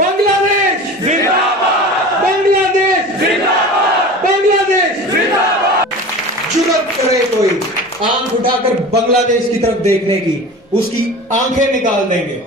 बांग्लादेश जिंदाबाद, बांग्लादेश जिंदाबाद, बांग्लादेश जिंदाबाद। जुर्रत करे कोई आंख उठाकर बांग्लादेश की तरफ देखने की, उसकी आंखें निकाल देंगे।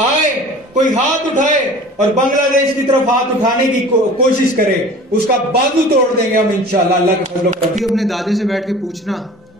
आए कोई हाथ उठाए और बांग्लादेश की तरफ हाथ उठाने की कोशिश करे, उसका बाजू तोड़ देंगे हम इंशाल्लाह। अल्लाह के फजल। कभी अपने दादे से बैठ के पूछना,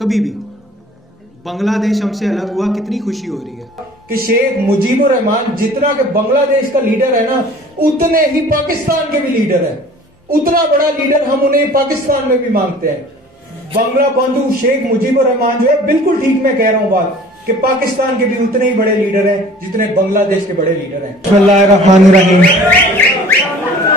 कभी भी बांग्लादेश हमसे अलग हुआ कितनी खुशी हो रही है कि शेख मुजीबुर रहमान जितना के बांग्लादेश का लीडर है ना, उतने ही पाकिस्तान के भी लीडर है। उतना बड़ा लीडर हम उन्हें पाकिस्तान में भी मांगते हैं। बांग्ला बंधु शेख मुजीबुर रहमान जो है, बिल्कुल ठीक मैं कह रहा हूं बात, कि पाकिस्तान के भी उतने ही बड़े लीडर हैं जितने बांग्लादेश के बड़े लीडर हैं। बिस्मिल्लाहिर्रहमानिर्रहीम।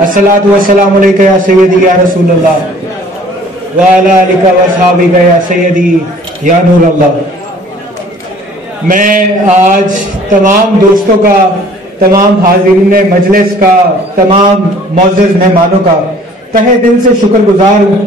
अस्सलातु वस्सलामु अलैका या सय्यदी या रसूलल्लाह व अला आलिका व अस्हाबिका या सय्यदी या नूर अल्लाह। मैं आज तमाम दोस्तों का, तमाम हाजिरीन मजलिस का, तमाम मोअज़्ज़िज़ मेहमानों का तहे दिल से शुक्रगुजार हूं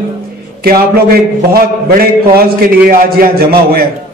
कि आप लोग एक बहुत बड़े कॉज के लिए आज यहाँ जमा हुए हैं।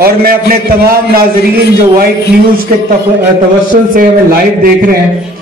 और मैं अपने तमाम नाजरीन जो वाइट न्यूज के तवस्सुल से हमें लाइव देख रहे हैं,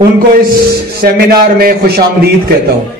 उनको इस सेमिनार में खुशामदीद कहता हूँ।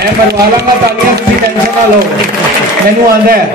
मैं मरवा लांगा तालियां, तुम टेंशन ना लो, मैनू आंदा है,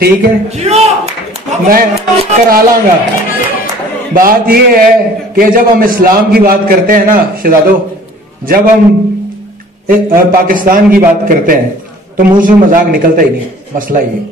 ठीक है, मैं करा लांगा। बात यह है कि जब हम इस्लाम की बात करते हैं ना शहजादो, जब हम पाकिस्तान की बात करते हैं तो मुंह से मजाक निकलता ही नहीं। मसला ये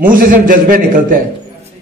मुंह से सिर्फ जज्बे निकलते हैं।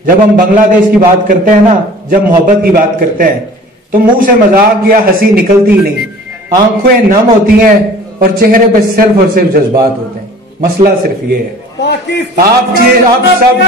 जब हम बांग्लादेश की बात करते हैं ना, जब मोहब्बत की बात करते हैं, तो मुंह से मजाक या हंसी निकलती ही नहीं। आंखें नम होती हैं और चेहरे पे सिर्फ और सिर्फ जज्बात होते हैं। मसला सिर्फ ये है। आप सब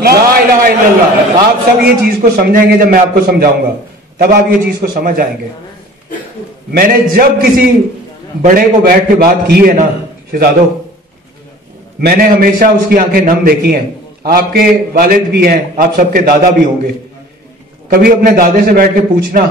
ला इलाहा इल्लल्लाह, आप सब ये चीज को समझेंगे जब मैं आपको समझाऊंगा, तब आप ये चीज को समझ आएंगे। मैंने जब किसी बड़े को बैठ के बात की है ना शहजादो, मैंने हमेशा उसकी आंखें नम देखी हैं। आपके वालिद भी हैं, आप सबके दादा भी होंगे। कभी अपने दादे से बैठ के पूछना,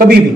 कभी भी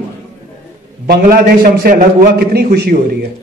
बांग्लादेश हमसे अलग हुआ कितनी खुशी हो रही है।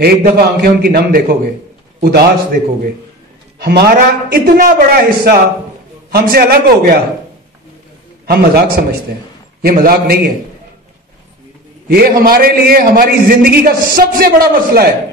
एक दफा आंखें उनकी नम देखोगे, उदास देखोगे, हमारा इतना बड़ा हिस्सा हमसे अलग हो गया। हम मजाक समझते हैं, ये मजाक नहीं है। ये हमारे लिए हमारी जिंदगी का सबसे बड़ा मसला है।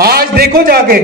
आज देखो जाके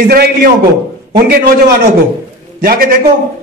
इजराइलियों को, उनके नौजवानों को जाके देखो,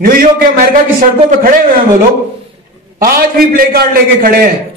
न्यूयॉर्क के अमेरिका की सड़कों पे खड़े हुए हैं वो लोग, आज भी प्ले कार्ड लेके खड़े हैं।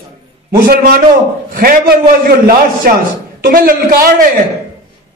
मुसलमानों, Khyber was your last chance. तुम्हें ललकार रहे हैं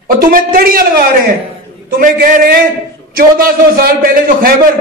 और तुम्हें तड़ियां लगा रहे हैं। तुम्हें कह रहे हैं 1400 साल पहले जो खैबर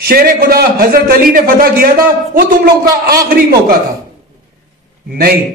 शेरे खुदा हजरत अली ने फतह किया था, वो तुम लोग का आखिरी मौका था। नहीं,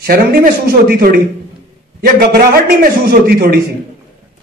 शर्म नहीं महसूस होती थोड़ी, या घबराहट नहीं महसूस होती थोड़ी सी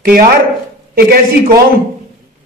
कि यार एक ऐसी कौम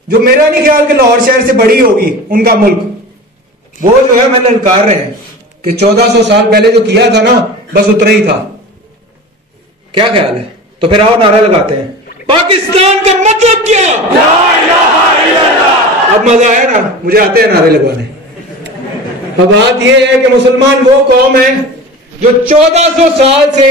जो मेरा नहीं ख्याल कि लाहौर शहर से बड़ी होगी, उनका मुल्क, वो जो है मैं ललकार रहे हैं कि 1400 साल पहले जो किया था ना, बस उतना ही था। क्या ख्याल है? तो फिर आओ नारा लगाते हैं, पाकिस्तान का मतलब क्या? अब मजा आया ना, मुझे आते हैं नारे लगवाने। अब बात यह है कि मुसलमान वो कौम है जो 1400 साल से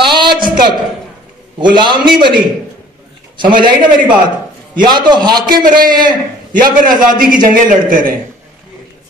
आज तक गुलाम नहीं बनी। समझ आई ना मेरी बात? या तो हाकिम रहे हैं या फिर आजादी की जंगें लड़ते रहे।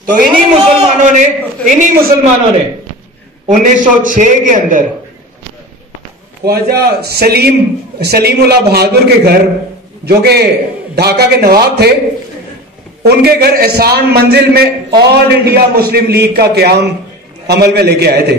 तो इन्हीं मुसलमानों ने 1906 के अंदर ख्वाजा सलीमुल्लाह बहादुर के घर, जो कि ढाका के नवाब थे, उनके घर एहसान मंजिल में ऑल इंडिया मुस्लिम लीग का क्याम अमल में लेके आए थे।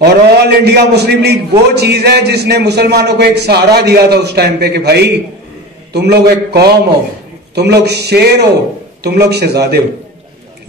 और ऑल इंडिया मुस्लिम लीग वो चीज है जिसने मुसलमानों को एक सहारा दिया था उस टाइम पे कि भाई तुम लोग एक कौम हो, तुम लोग शेर हो, तुम लोग शहजादे हो।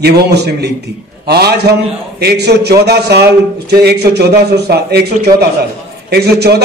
ये वो मुस्लिम लीग थी। आज हम 114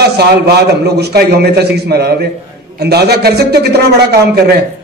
साल बाद हम लोग उसका यौम तसीस मना रहे हैं। अंदाजा कर सकते हो कितना बड़ा काम कर रहे हैं।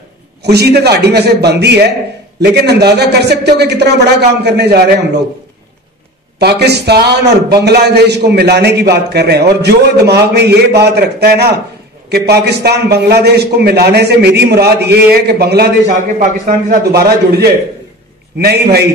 खुशी तो ताड़ी में से बंदी है, लेकिन अंदाजा कर सकते हो कि कितना बड़ा काम करने जा रहे हैं हम लोग। पाकिस्तान और बांग्लादेश को मिलाने की बात कर रहे हैं। और जो दिमाग में ये बात रखता है ना कि पाकिस्तान बांग्लादेश को मिलाने से मेरी मुराद ये है कि बांग्लादेश आके पाकिस्तान के साथ दोबारा जुड़ जाए, नहीं भाई,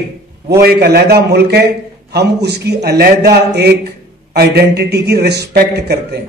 वो एक अलहदा मुल्क है। हम उसकी अलहदा एक आइडेंटिटी की रिस्पेक्ट करते हैं।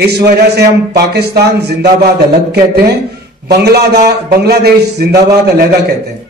इस वजह से हम पाकिस्तान जिंदाबाद अलग कहते हैं, बांग्लादेश जिंदाबाद अलहदा कहते हैं।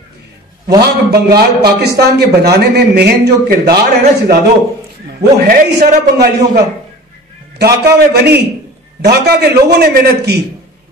वहां बंगाल पाकिस्तान के बनाने में मेहन जो किरदार है ना शहजादो, वो है ही सारा बंगालियों का। ढाका में बनी, ढाका के लोगों ने मेहनत की।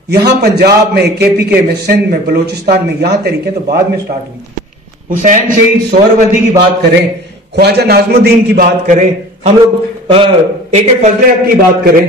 यहां पंजाब में, केपीके में, सिंध में, बलूचिस्तान में यहां तरीके तो बाद में स्टार्ट हुई थी। हुसैन शहीद सोहरावर्दी की बात करें, ख्वाजा नाजमुद्दीन की बात करें, हम लोग AK फजले हक की बात करें,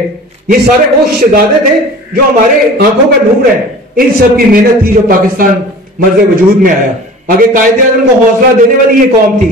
ये सारे वो शहजादे थे जो हमारे आंखों का नूर है। इन सब की मेहनत थी जो पाकिस्तान मर्ज़ वजूद में आया। आगे कायदे आज़म को हौसला देने वाली ये कौम थी।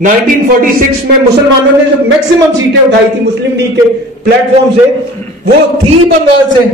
1946 में मुसलमानों ने जो मैक्सिमम सीटें उठाई थी मुस्लिम लीग के प्लेटफॉर्म से, वो थी बंगाल से।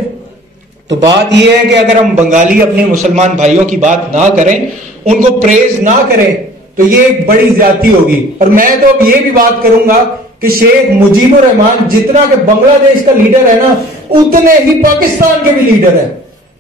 तो बात यह है कि अगर हम बंगाली अपने मुसलमान भाइयों की बात ना करें, उनको प्रेज ना करें, तो ये एक बड़ी ज्यादती होगी। और मैं तो अब ये भी बात करूंगा कि शेख मुजीबुर रहमान जितना के बांग्लादेश का लीडर है ना, उतने ही पाकिस्तान के भी लीडर है।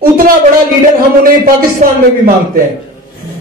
उतना बड़ा लीडर हम उन्हें पाकिस्तान में भी मांगते हैं।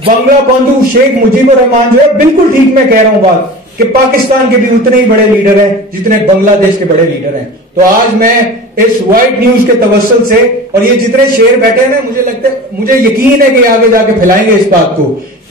बंगला बंधु शेख मुजीबुर रहमान जो है, बिल्कुल ठीक मैं कह रहा हूं बात, कि पाकिस्तान के भी उतने ही बड़े लीडर हैं जितने बांग्लादेश के बड़े लीडर हैं। तो आज मैं इस व्हाइट न्यूज के तवस्सुल से, और ये जितने शेर बैठे हैं ना, मुझे लगता है, मुझे यकीन है कि आगे जाके फैलाएंगे इस बात को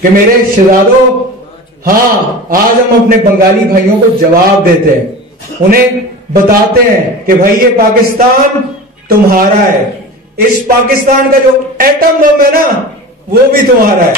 कि मेरे शहजादों, हाँ, आज हम अपने बंगाली भाइयों को जवाब देते हैं, उन्हें बताते हैं कि भाई ये पाकिस्तान तुम्हारा है। इस पाकिस्तान का जो एटम बम है ना, वो भी तुम्हारा है।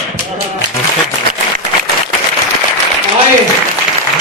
आए,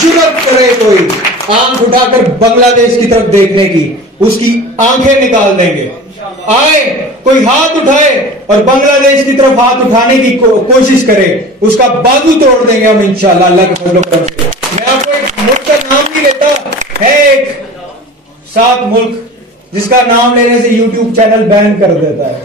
जुर्रत करे कोई आंख उठाकर बांग्लादेश की तरफ देखने की, उसकी आंखें निकाल देंगे। आए, कोई हाथ उठाए और बांग्लादेश की तरफ हाथ उठाने की कोशिश करे, उसका बाजू तोड़ देंगे हम इंशाल्लाह, अल्लाह के फजल करम से। मैं आपको एक मुल्क का नाम नहीं लेता, है एक सात मुल्क जिसका नाम लेने से यूट्यूब चैनल बैन कर देता है।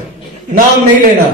नाम नहीं लेना,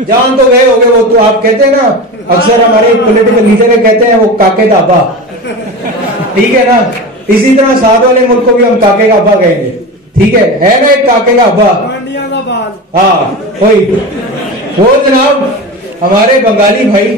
जान तो गए होगे। वो तो आप कहते हैं ना, अक्सर हमारे पॉलिटिकल लीडर कहते हैं वो काके का अब्बा, ठीक है ना। इसी तरह साथ वाले मुल्क को भी हम काके का अब्बा कहेंगे, ठीक है ना, एक काके का अब्बा। हाँ, वही वो जनाब, हमारे बंगाली भाई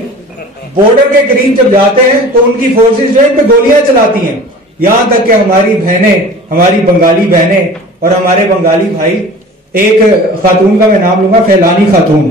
बॉर्डर के करीब जब जाते हैं तो उनकी फोर्सेस जो है इन पे गोलियां चलाती हैं। यहां तक कि हमारी बहनें, हमारी बंगाली बहनें और हमारे बंगाली भाई, एक खातून का मैं नाम लूंगा, फैलानी खातून,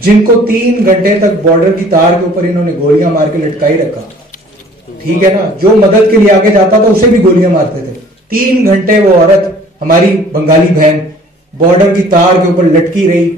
जिनको 3 घंटे तक बॉर्डर की तार के ऊपर इन्होंने गोलियां मार के लटकाई रखा, ठीक है ना। जो मदद के लिए आगे जाता था उसे भी गोलियां मारते थे। 3 घंटे वो औरत, हमारी बंगाली बहन, बॉर्डर की तार के ऊपर लटकी रही,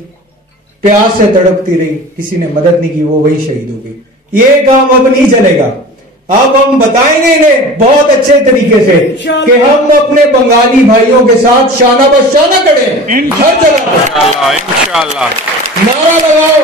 प्यास से तड़पती रही, किसी ने मदद नहीं की, वो वही शहीद हो गई। ये काम अब नहीं चलेगा। अब हम बताएंगे इन्हें बहुत अच्छे तरीके से कि हम अपने बंगाली भाइयों के साथ शाना बशाना खड़े हर जगह। इंशाअल्लाह नारा लगाओ,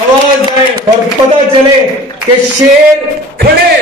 आवाज आए और पता चले कि शेर खड़े।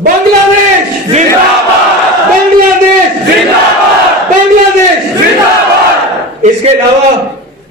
बांग्लादेश जिंदाबाद, बांग्लादेश जिंदाबाद, बांग्लादेश जिंदाबाद। इसके अलावा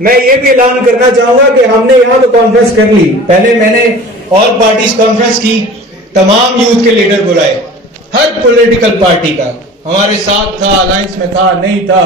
मैं ये भी ऐलान करना चाहूंगा कि हमने यहाँ तो कॉन्फ्रेंस कर ली, पहले मैंने और पार्टीज कॉन्फ्रेंस की, तमाम यूथ के लीडर बुलाए, हर पॉलिटिकल पार्टी का हमारे साथ था, अलायंस में था, नहीं था,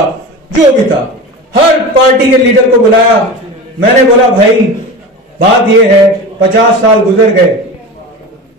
जो भी था, हर पार्टी के लीडर को बुलाया। मैंने बोला भाई बात यह है, 50 साल गुजर गए,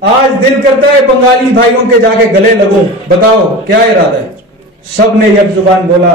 आज दिल करता है बंगाली भाइयों के जाके गले लगूं, बताओ क्या इरादा है। सब ने एक जुबान बोला,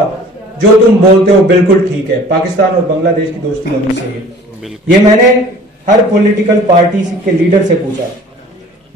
जो तुम बोलते हो बिल्कुल ठीक है, पाकिस्तान और बांग्लादेश की दोस्ती होनी चाहिए। ये मैंने हर पॉलिटिकल पार्टी के लीडर से पूछा।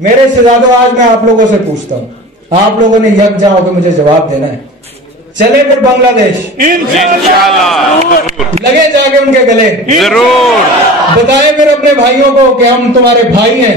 मेरे शहजादों, आज मैं आप लोगों से पूछता हूँ, आप लोगों ने यकजा होकर मुझे जवाब देना है। चले फिर बांग्लादेश इंशाल्लाह, लगे जाके उनके गले जरूर, बताए फिर अपने भाइयों को कि हम तुम्हारे भाई हैं,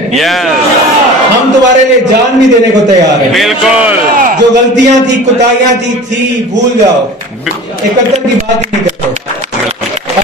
हम तुम्हारे लिए जान भी देने को तैयार हैं। बिल्कुल, जो गलतियां थी, कुताहियां थी भूल जाओ, इकट्ठा की बात ही नहीं करते।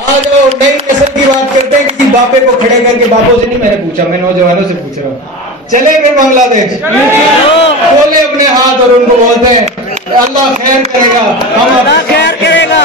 आज वो नई नस्ल की बात करते हैं, किसी बापे को खड़े करके, बापों से नहीं मैंने पूछा, मैं नौजवानों से पूछ रहा हूँ। चले फिर बांग्लादेश, खोले अपने हाथ और उनको बोलते हैं अल्लाह खैर करेगा, हम खैर करेगा।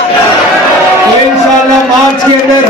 तो इंशाअल्लाह मार्च के अंदर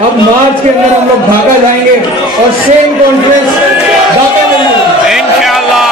अब मार्च के अंदर हम लोग ढाका जाएंगे और सेम कॉन्फ्रेंस ढाका में इंशाअल्लाह।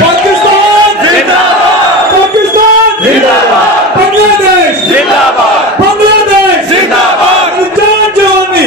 पाकिस्तान जिंदाबाद, पाकिस्तान जिंदाबाद, बांग्लादेश जिंदाबाद, बांग्लादेश जिंदाबाद, जान जवानी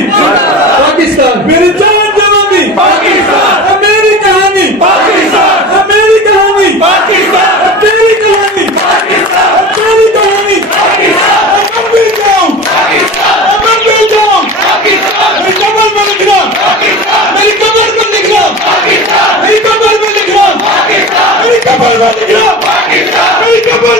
पाकिस्तान, मेरी जान जवानी पाकिस्तान, मेरी कहानी पाकिस्तान, मेरी कहानी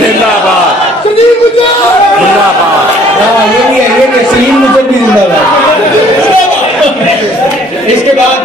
जिंदाबाद जिंदाबाद। ये भी है, ये भी सलीम मुझे भी जिंदाबाद। इसके बाद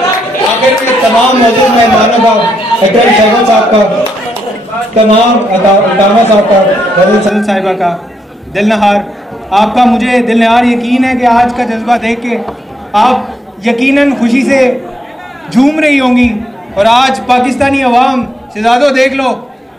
आखिर में तमाम मौजूद मेहमानों का, अकरम शहबाज साहब का, तमाम अतामा साहब का, रजल साहिबा का दिलनहार, आपका मुझे दिलनहार यकीन है कि आज का जज्बा देख के आप यकीनन खुशी से झूम रही होंगी। और आज पाकिस्तानी अवाम शहजादों देख लो,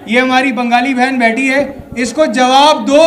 ये हमारी बंगाली बहन बैठी है, इसको जवाब दो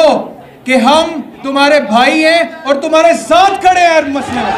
कि हम तुम्हारे भाई हैं और तुम्हारे साथ खड़े हैं हर मसले में।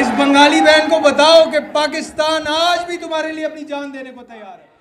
इस बंगाली बहन को बताओ कि पाकिस्तान आज भी तुम्हारे लिए अपनी जान देने को तैयार है।